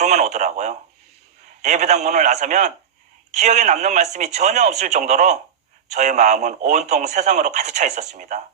부르면 오더라고요. 예배당 문을 나서면 기억에 남는 말씀이 전혀 없을 정도로 저의 마음은 온통 세상으로 가득 차 있었습니다.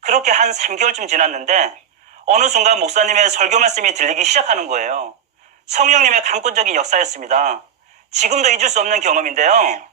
그렇게 한 3개월쯤 지났는데 어느 순간 목사님의 설교 말씀이 들리기 시작하는 거예요. 성령님의 강권적인 역사였습니다. 지금도 잊을 수 없는 경험인데요.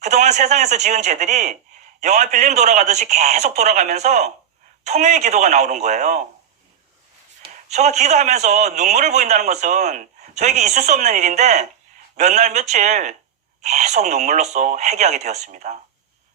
그동안 세상에서 지은 죄들이 영화 필름 돌아가듯이 계속 돌아가면서 통회의 기도가 나오는 거예요. 제가 기도하면서 눈물을 보인다는 것은 저에게 있을 수 없는 일인데 몇 날 며칠 계속 눈물로써 회개하게 되었습니다.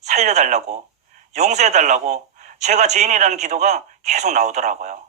살려달라고, 용서해달라고 제가 죄인이라는 기도가 계속 나오더라고요.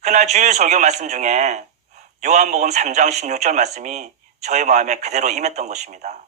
그날 주일 설교 말씀 중에 요한복음 3장 16절 말씀이 저의 마음에 그대로 임했던 것입니다.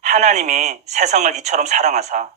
하나님이 세상을 이처럼 사랑하사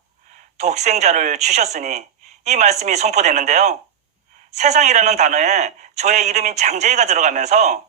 독생자를 주셨으니, 이 말씀이 선포되는데요. 세상이라는 단어에 저의 이름인 장제이가 들어가면서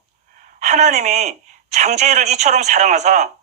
하나님이 장제이를 이처럼 사랑하사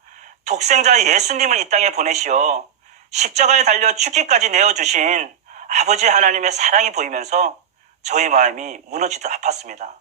독생자 예수님을 이 땅에 보내시어 십자가에 달려 죽기까지 내어주신 아버지 하나님의 사랑이 보이면서 저희 마음이 무너지듯 아팠습니다.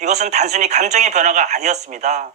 이것은 단순히 감정의 변화가 아니었습니다.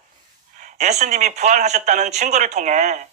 예수님이 부활하셨다는 증거를 통해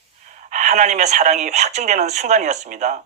하나님의 사랑이 확증되는 순간이었습니다.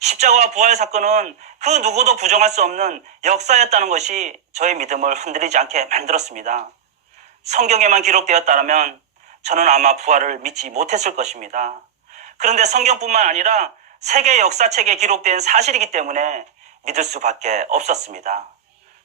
십자가와 부활 사건은 그 누구도 부정할 수 없는 역사였다는 것이 저의 믿음을 흔들리지 않게 만들었습니다. 성경에만 기록되었다면 저는 아마 부활을 믿지 못했을 것입니다. 그런데 성경뿐만 아니라 세계 역사책에 기록된 사실이기 때문에 믿을 수밖에 없었습니다.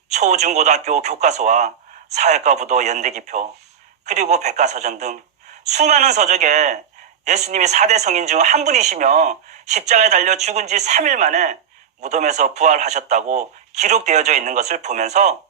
초, 중, 고등학교 교과서와 사회과 부도 연대기표, 그리고 백과사전 등 수많은 서적에 예수님이 4대 성인 중 한 분이시며 십자가에 달려 죽은 지 3일 만에 무덤에서 부활하셨다고 기록되어져 있는 것을 보면서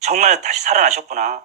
정말 다시 살아나셨구나,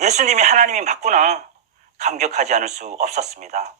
예수님이 하나님이 맞구나 감격하지 않을 수 없었습니다.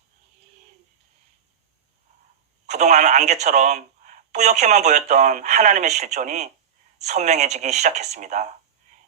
그동안 안개처럼 뿌옇게만 보였던 하나님의 실존이 선명해지기 시작했습니다.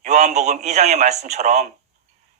요한복음 2장의 말씀처럼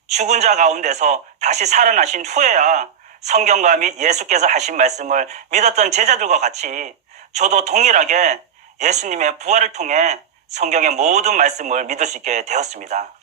죽은 자 가운데서 다시 살아나신 후에야 성경과 및 예수께서 하신 말씀을 믿었던 제자들과 같이 저도 동일하게 예수님의 부활을 통해 성경의 모든 말씀을 믿을 수 있게 되었습니다.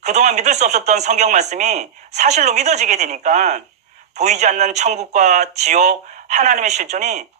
그동안 믿을 수 없었던 성경 말씀이 사실로 믿어지게 되니까 보이지 않는 천국과 지옥, 하나님의 실존이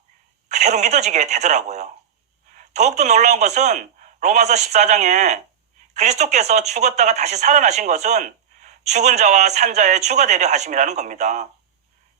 그대로 믿어지게 되더라고요. 더욱더 놀라운 것은 로마서 14장에 그리스도께서 죽었다가 다시 살아나신 것은 죽은 자와 산 자의 주가 되려 하심이라는 겁니다.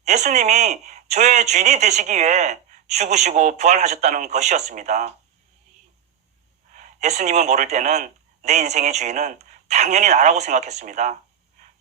예수님이 저의 주인이 되시기 위해 죽으시고 부활하셨다는 것이었습니다. 예수님을 모를 때는 내 인생의 주인은 당연히 나라고 생각했습니다.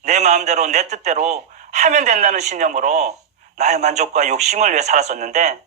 내 마음대로 내 뜻대로 하면 된다는 신념으로 나의 만족과 욕심을 위해 살았었는데,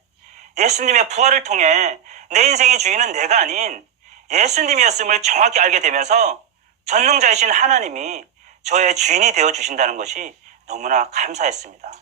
예수님의 부활을 통해 내 인생의 주인은 내가 아닌 예수님이었음을 정확히 알게 되면서 전능자이신 하나님이 저의 주인이 되어주신다는 것이 너무나 감사했습니다.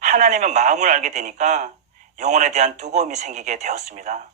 하나님의 마음을 알게 되니까 영혼에 대한 뜨거움이 생기게 되었습니다.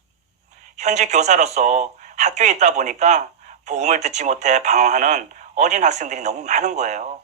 현직 교사로서 학교에 있다 보니까 복음을 듣지 못해 방황하는 어린 학생들이 너무 많은 거예요.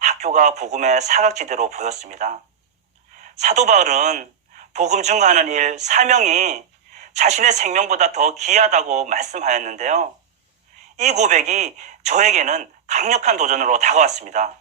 학교가 복음의 사각지대로 보였습니다. 사도 바울은 복음 증거하는 일, 사명이 자신의 생명보다 더 귀하다고 말씀하였는데요. 이 고백이 저에게는 강력한 도전으로 다가왔습니다.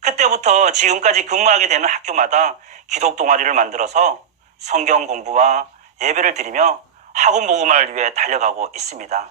그때부터 지금까지 근무하게 되는 학교마다 기독 동아리를 만들어서 성경 공부와 예배를 드리며 학원 복음화를 위해 달려가고 있습니다.